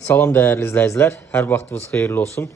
Salam dəyərli izləyicilər, hər vaxtınız xeyirli olsun.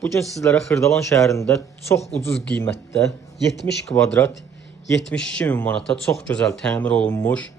Bugün sizlərə Xırdalan şəhərində çox ucuz qiymətdə 70 kvadrat 72 min manata çox gözəl təmir olunmuş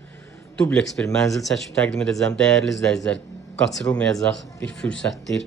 dubleks bir mənzil çəkib təqdim edəcəm. Dəyərli izləyicilər, qaçırılmayacaq bir fürsətdir.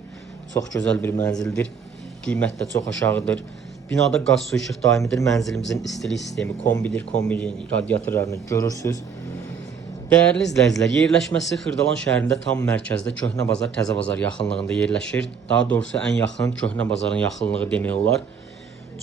Çox gözəl bir mənzildir. Qiymət də çox aşağıdır. Binada qaz, su, işıq daimidir. Mənzilimizin istilik sistemi kombidir. Kombinin radiatorlarını görürsünüz. Dəyərli izləyicilər, yerləşməsi Xırdalan şəhərində tam mərkəzdə Köhnə Bazar, Təzə Bazar yaxınlığında yerləşir. Daha doğrusu ən yaxın Köhnə Bazarın yaxınlığı demək olar.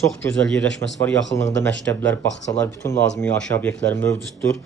Çox gözəl yerləşməsi var. Yaxınlığında məktəblər, bağçalar, bütün lazımi yaşayış obyektləri mövcuddur.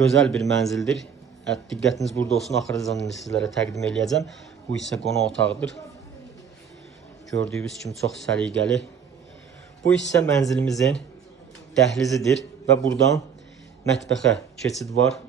Gözəl bir mənzildir. Diqqətiniz burada olsun. Axırıncı sizlərə təqdim edəcəm. Bu isə qonaq otağıdır. Gördüyünüz kimi çox səliqəli. Bu isə mənzilimizin dəhlizidir və buradan mətbəxə keçid var.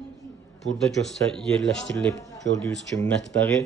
Burada yerləşdirilib gördüyünüz kimi mətbəxi.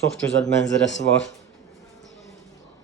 Çox gözəl mənzərəsi var.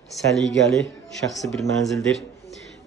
Səliqəli, şəxsi bir mənzildir.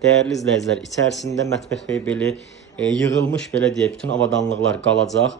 Dəyərli izləyicilər, içərisində mətbəx və belə yığılmış, belə deyək, bütün avadanlıqlar qalacaq.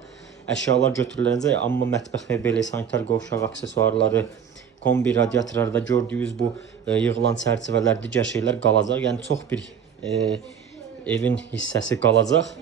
Əşyalar götürüləcək, amma mətbəx və belə sanitar qovşaq aksesuarları, kombi radiatorları və gördüyünüz bu yığılan çərçivələr, digər şeylər qalacaq. Yəni çox bir evin hissəsi qalacaq.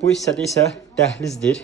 Bu hissədə isə dəhlizdir.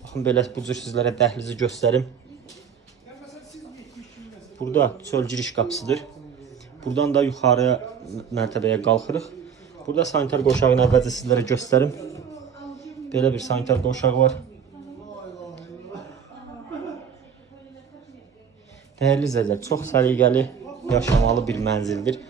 Baxın, belə bu cür sizlərə dəhlizi göstərim. Burada çöl giriş qapısıdır. Buradan da yuxarı mərtəbəyə qalxırıq. Burada sanitar qovşağını əvvəlcə sizlərə göstərim. Belə bir sanitar qovşağı var. Dəyərli izləyicilər, çox səliqəli, yaşamalı bir mənzildir.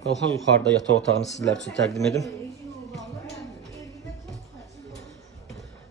Qalxaq yuxarıda yataq otağını sizlər üçün təqdim edim.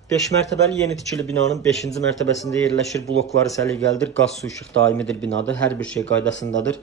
5 mərtəbəli yeni tikili binanın 5-ci mərtəbəsində yerləşir. Blokları səliqəlidir. Qaz, su, işıq daimidir binada. Hər bir şey qaydasındadır.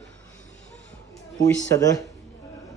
Bu hissədə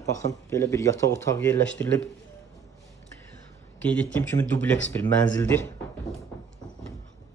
baxın, belə bir yataq otağı yerləşdirilib. Qeyd etdiyim kimi dubleks bir mənzildir.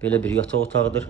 Belə bir yataq otağıdır.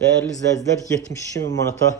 Dəyərli izləyicilər, 72 min manata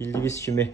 bildiyiniz kimi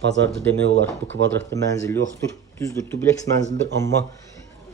bazarda demək olar bu kvadratlı mənzil yoxdur. Düzdür, dubleks mənzildir, amma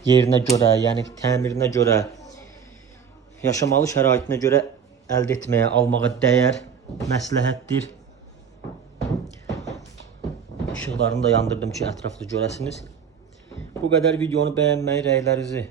yerinə görə, yəni təmirinə görə, yaşamalı şəraitinə görə əldə etməyə, almağa dəyər, məsləhətdir. İşıqlarını da yandırdım ki, ətraflı görəsiniz. Bu qədər videonu bəyənməyi, rəylərinizi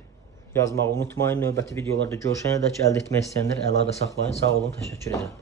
yazmağı unutmayın. Növbəti videolarda görüşənədək əldə etmək istəyənlər əlaqə saxlayın. Sağ olun, təşəkkür edirəm.